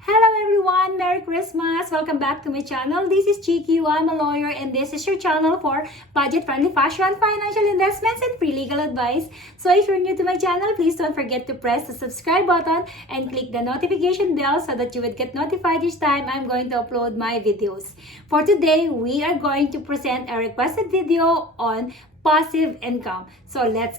Hello everyone! Merry Christmas! Welcome back to my channel. This is GQ. I'm a lawyer and this is your channel for budget-friendly fashion, financial investments, and free legal advice. So if you're new to my channel, please don't forget to press the subscribe button and click the notification bell so that you would get notified each time I'm going to upload my videos. For today, we are going to present a requested video on passive income. So let's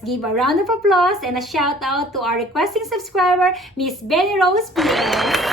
give a round of applause and a shout out to our requesting subscriber, Miss Benny Rose PS.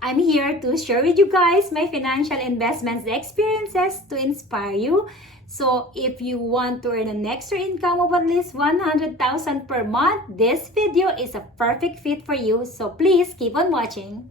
I'm here to share with you guys my financial investments experiences to inspire you. So if you want to earn an extra income of at least 100,000 per month, this video is a perfect fit for you. So please keep on watching.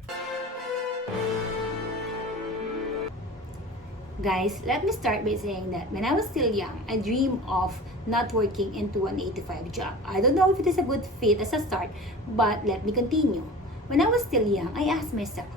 Guys, let me start by saying that when I was still young, I dreamed of not working into an 8-to-5 job. I don't know if it is a good fit as a start, but let me continue. When I was still young, I asked myself,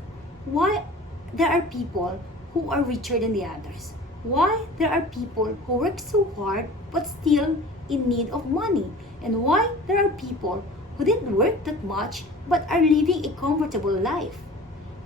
why there are people who are richer than the others? Why there are people who work so hard but still in need of money? And why there are people who didn't work that much but are living a comfortable life?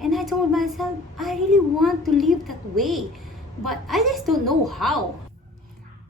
And I told myself, I really want to live that way, but I just don't know how.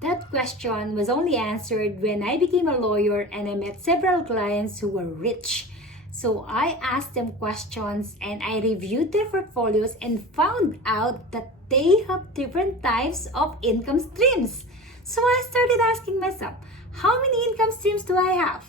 That question was only answered when I became a lawyer and I met several clients who were rich. So I asked them questions and I reviewed their portfolios and found out that they have different types of income streams. So I started asking myself, how many income streams do I have?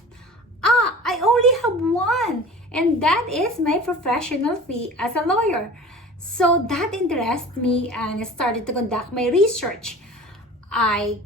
I only have one, and that is my professional fee as a lawyer. So that interested me and I started to conduct my research. I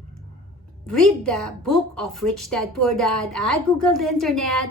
read the book of Rich Dad Poor Dad. I googled the internet.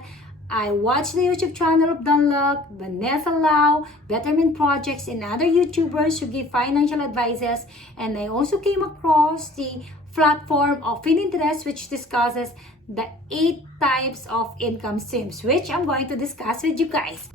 I watched the YouTube channel of Don Luck, Vanessa Lau, Betterment Projects, and other YouTubers who give financial advices. And I also came across the platform of Fininterest, which discusses the 8 types of income streams, which I'm going to discuss with you guys.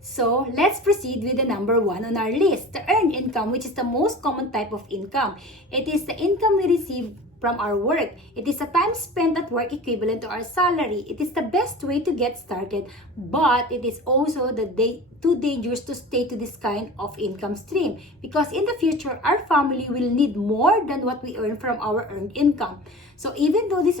So let's proceed with the number 1 on our list, the earned income, which is the most common type of income. It is the income we receive from our work. It is the time spent at work equivalent to our salary. It is the best way to get started, but it is also too dangerous to stay to this kind of income stream because in the future, our family will need more than what we earn from our earned income. So even though this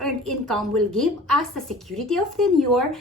earned income will give us the security of tenure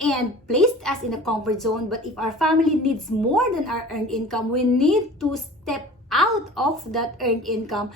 and placed us in a comfort zone, but if our family needs more than our earned income, we need to step out of that earned income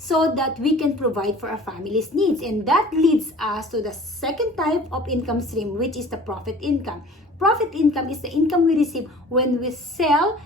so that we can provide for our family's needs. And that leads us to the second type of income stream, which is the profit income. Profit income is the income we receive when we sell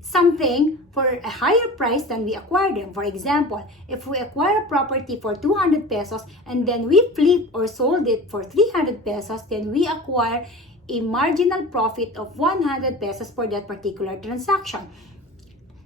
something for a higher price than we acquired them. For example, if we acquire a property for 200 pesos and then we flip or sold it for 300 pesos, then we acquire a marginal profit of 100 pesos for that particular transaction.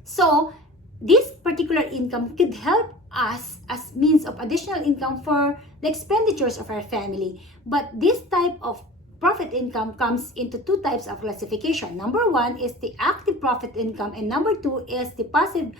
So this particular income could help us as means of additional income for the expenditures of our family. But this type of profit income comes into 2 types of classification. Number 1 is the active profit income and number 2 is the passive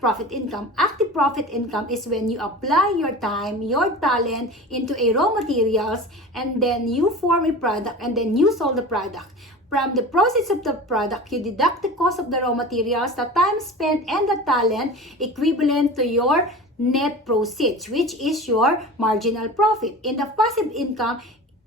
profit income. Active profit income is when you apply your time, your talent into a raw materials and then you form a product and then you sold the product. From the process of the product, you deduct the cost of the raw materials, the time spent, and the talent equivalent to your net proceeds, which is your marginal profit. In the passive income,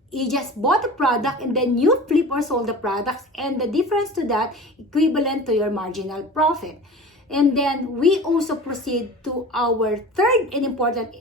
you just bought the product and then you flip or sold the products and the difference to that equivalent to your marginal profit. And then we also proceed to our third and important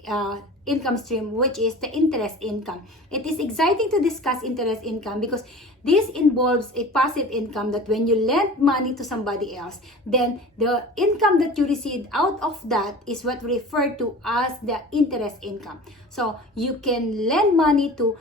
income stream, which is the interest income. It is exciting to discuss interest income because this involves a passive income that when you lend money to somebody else, then the income that you receive out of that is what we refer to as the interest income. So you can lend money to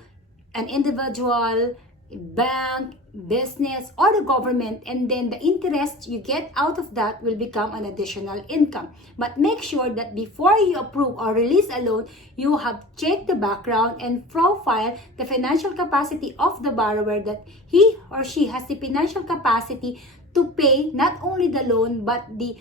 an individual, bank, business, or the government, and then the interest you get out of that will become an additional income. But make sure that before you approve or release a loan, you have checked the background and profile the financial capacity of the borrower, that he or she has the financial capacity to pay not only the loan but the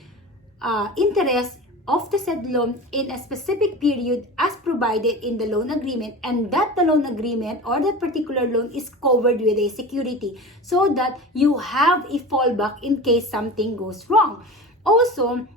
interest of the said loan in a specific period as provided in the loan agreement, and that the loan agreement or that particular loan is covered with a security so that you have a fallback in case something goes wrong. Also,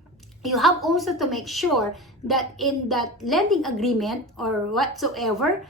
you have also to make sure that in that lending agreement or whatsoever,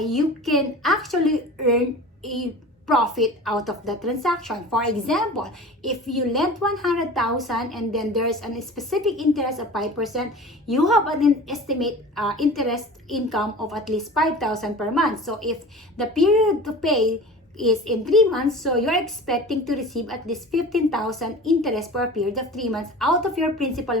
you can actually earn a profit out of the transaction. For example, if you lent 100,000 and then there's a specific interest of 5%, you have an estimate interest income of at least 5,000 per month. So if the period to pay is in 3 months, so you're expecting to receive at least 15,000 interest per period of 3 months out of your principal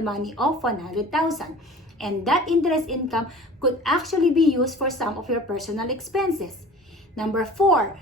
money of 100,000. And that interest income could actually be used for some of your personal expenses. Number four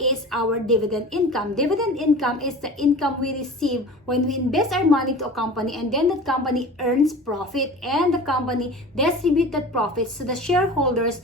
is our dividend income. Dividend income is the income we receive when we invest our money to a company, and then that company earns profit and the company distributes that profits to the shareholders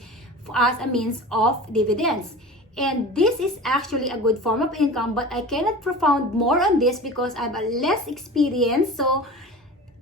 as a means of dividends. And this is actually a good form of income, but I cannot profound more on this because I have a less experience, so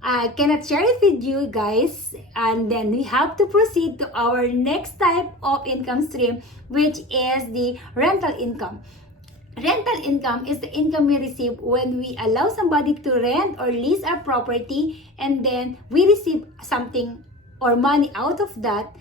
I cannot share it with you guys. And then we have to proceed to our next type of income stream, which is the rental income. Rental income is the income we receive when we allow somebody to rent or lease our property, and then we receive something or money out of that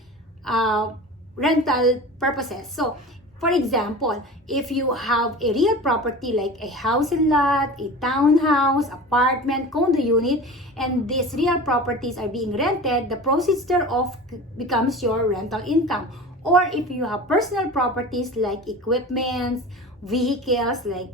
rental purposes. So, for example, if you have a real property like a house and lot, a townhouse, apartment, condo unit, and these real properties are being rented, the proceeds thereof becomes your rental income. Or if you have personal properties like equipments, vehicles like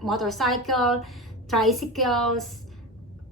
motorcycle, tricycles,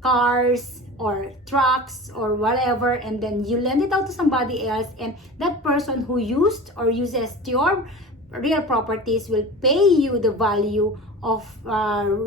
cars, or trucks, or whatever, and then you lend it out to somebody else, and that person who used or uses your real properties will pay you the value of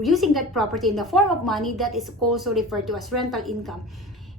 using that property in the form of money. That is also referred to as rental income.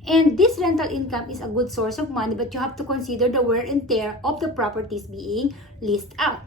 And this rental income is a good source of money, but you have to consider the wear and tear of the properties being leased out.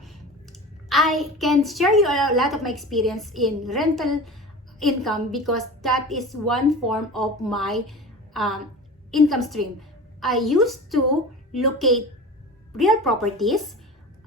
I can share you a lot of my experience in rental income because that is one form of my income stream. I used to locate real properties,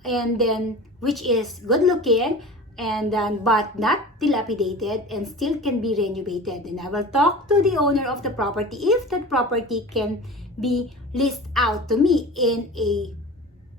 and then which is good looking and then but not dilapidated and still can be renovated, and I will talk to the owner of the property if that property can be leased out to me in a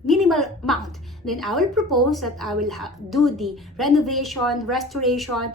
minimal amount. Then I will propose that I will do the renovation, restoration,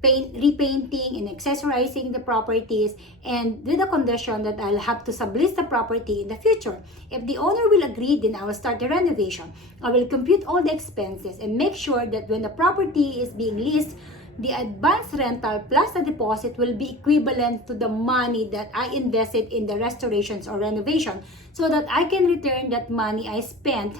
repainting and accessorizing the properties, and with the condition that I'll have to sublease the property in the future. If the owner will agree, then I will start the renovation. I will compute all the expenses and make sure that when the property is being leased, the advance rental plus the deposit will be equivalent to the money that I invested in the restorations or renovation, so that I can return that money I spent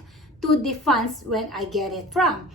to the funds when I get it from.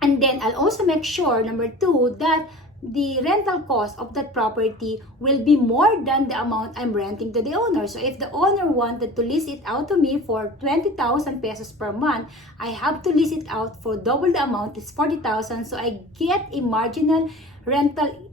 And then I'll also make sure, number two, that the rental cost of that property will be more than the amount I'm renting to the owner. So if the owner wanted to lease it out to me for 20,000 pesos per month, I have to lease it out for double the amount, it's 40,000. So I get a marginal rental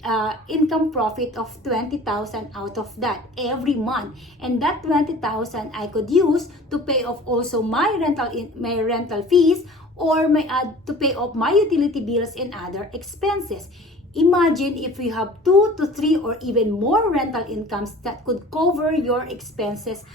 income profit of 20,000 out of that every month. And that 20,000 I could use to pay off also my rental fees, or to pay off my utility bills and other expenses. Imagine if you have 2 to 3 or even more rental incomes that could cover your expenses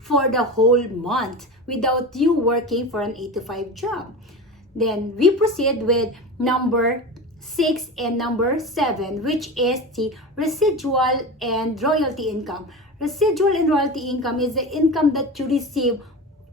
for the whole month without you working for an 8 to 5 job. Then we proceed with number 6 and number 7, which is the residual and royalty income. Residual and royalty income is the income that you receive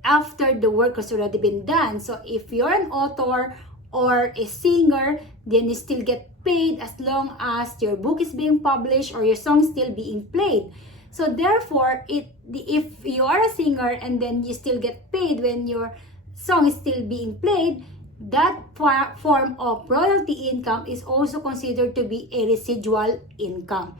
after the work has already been done. So if you're an author or a singer, then you still get paid as long as your book is being published or your song is still being played. So therefore, if you are a singer and then you still get paid when your song is still being played, that form of royalty income is also considered to be a residual income.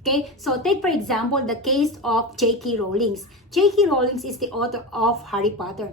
Okay, so take for example the case of J.K. Rowling. J.K. Rowling is the author of Harry Potter.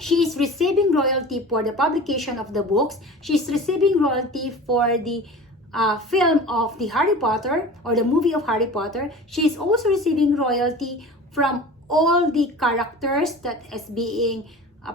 She is receiving royalty for the publication of the books. She is receiving royalty for the film of the Harry Potter or the movie of Harry Potter, she is also receiving royalty from all the characters that is being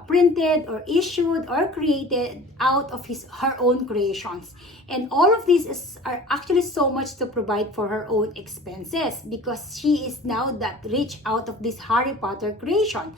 printed or issued or created out of her own creations. And all of these are actually so much to provide for her own expenses because she is now that rich out of this Harry Potter creation.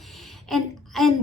And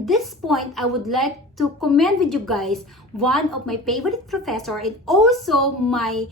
this point, I would like to comment with you guys one of my favorite professor and also my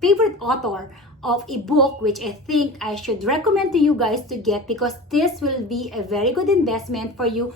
favorite author of a book which I think I should recommend to you guys to get, because this will be a very good investment for you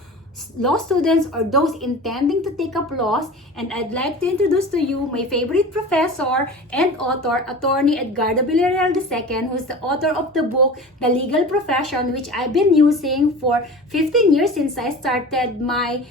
law students or those intending to take up laws. And I'd like to introduce to you my favorite professor and author, Attorney Edgardo Villarreal II, who's the author of the book The Legal Profession, which I've been using for 15 years since I started my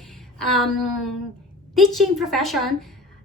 teaching profession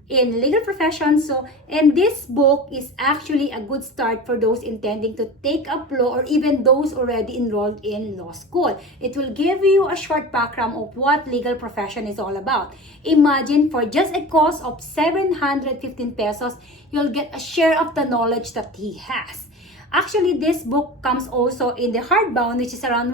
in legal profession. So, and this book is actually a good start for those intending to take up law or even those already enrolled in law school. It will give you a short background of what legal profession is all about. Imagine for just a cost of 715 pesos, you'll get a share of the knowledge that he has. Actually, this book comes also in the hardbound, which is around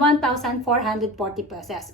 1,440 pesos.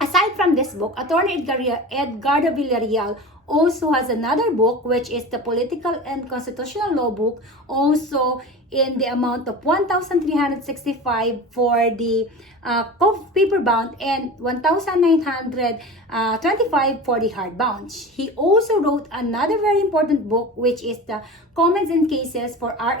Aside from this book, Attorney Edgardo Villarreal also has another book, which is the Political and Constitutional Law book, also in the amount of 1,365 for the paperbound and 1,925 for the hardbound. He also wrote another very important book, which is the Comments and Cases for RA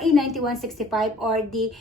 9165 or the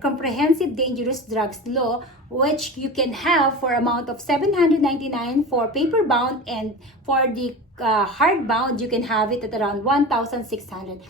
Comprehensive Dangerous Drugs Law, which you can have for amount of 799 for paperbound, and for the hardbound you can have it at around 1,600.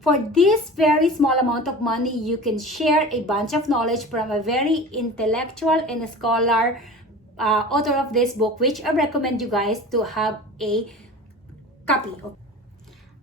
For this very small amount of money, you can share a bunch of knowledge from a very intellectual and a scholar author of this book, which I recommend you guys to have a copy of.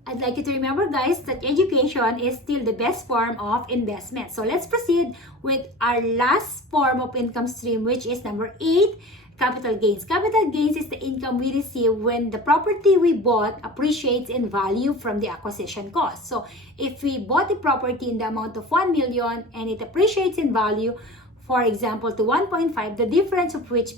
I'd like you to remember, guys, that education is still the best form of investment. So let's proceed with our last form of income stream, which is number 8, capital gains. Capital gains is the income we receive when the property we bought appreciates in value from the acquisition cost. So if we bought the property in the amount of 1 million and it appreciates in value, for example, to 1.5, the difference of which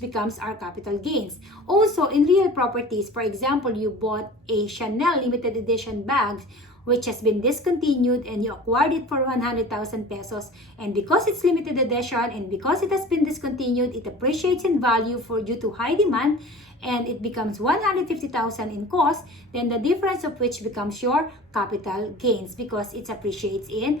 becomes our capital gains. Also, in real properties, for example, you bought a Chanel limited edition bag which has been discontinued and you acquired it for 100,000 pesos, and because it's limited edition and because it has been discontinued, it appreciates in value due to high demand and it becomes 150,000 in cost, then the difference of which becomes your capital gains because it appreciates in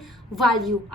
value.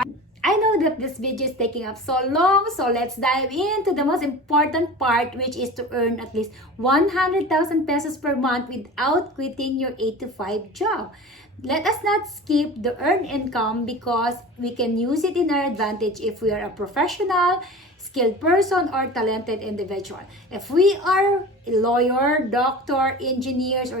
I know that this video is taking up so long, so let's dive into the most important part, which is to earn at least 100,000 pesos per month without quitting your 8 to 5 job. Let us not skip the earned income because we can use it in our advantage if we are a professional, skilled person, or talented individual. If we are a lawyer, doctor, engineers, or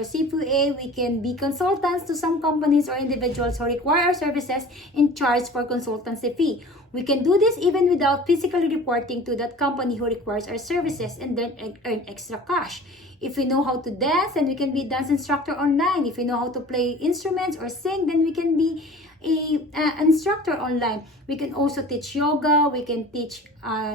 CPA, we can be consultants to some companies or individuals who require our services in charge for consultancy fee. We can do this even without physically reporting to that company who requires our services and then earn extra cash. If we know how to dance, then we can be a dance instructor online. If we know how to play instruments or sing, then we can be an instructor online. We can also teach yoga, we can be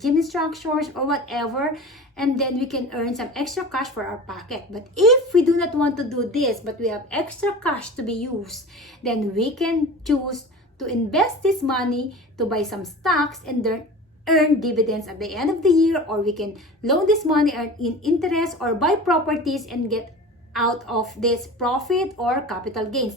gym instructors or whatever, and then we can earn some extra cash for our pocket. But if we do not want to do this, but we have extra cash to be used, then we can choose to invest this money to buy some stocks and then earn dividends at the end of the year, or we can loan this money, earn in interest, or buy properties and get out of this profit or capital gains.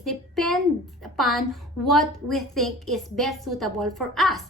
Depends upon what we think is best suitable for us.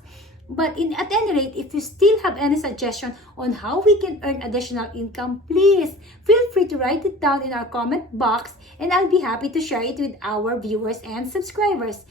But at any rate, if you still have any suggestion on how we can earn additional income, please feel free to write it down in our comment box and I'll be happy to share it with our viewers and subscribers.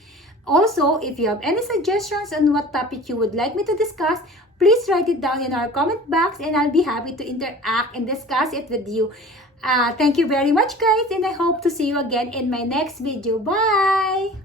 Also, if you have any suggestions on what topic you would like me to discuss, please write it down in our comment box and I'll be happy to interact and discuss it with you. Thank you very much, guys, and I hope to see you again in my next video. Bye!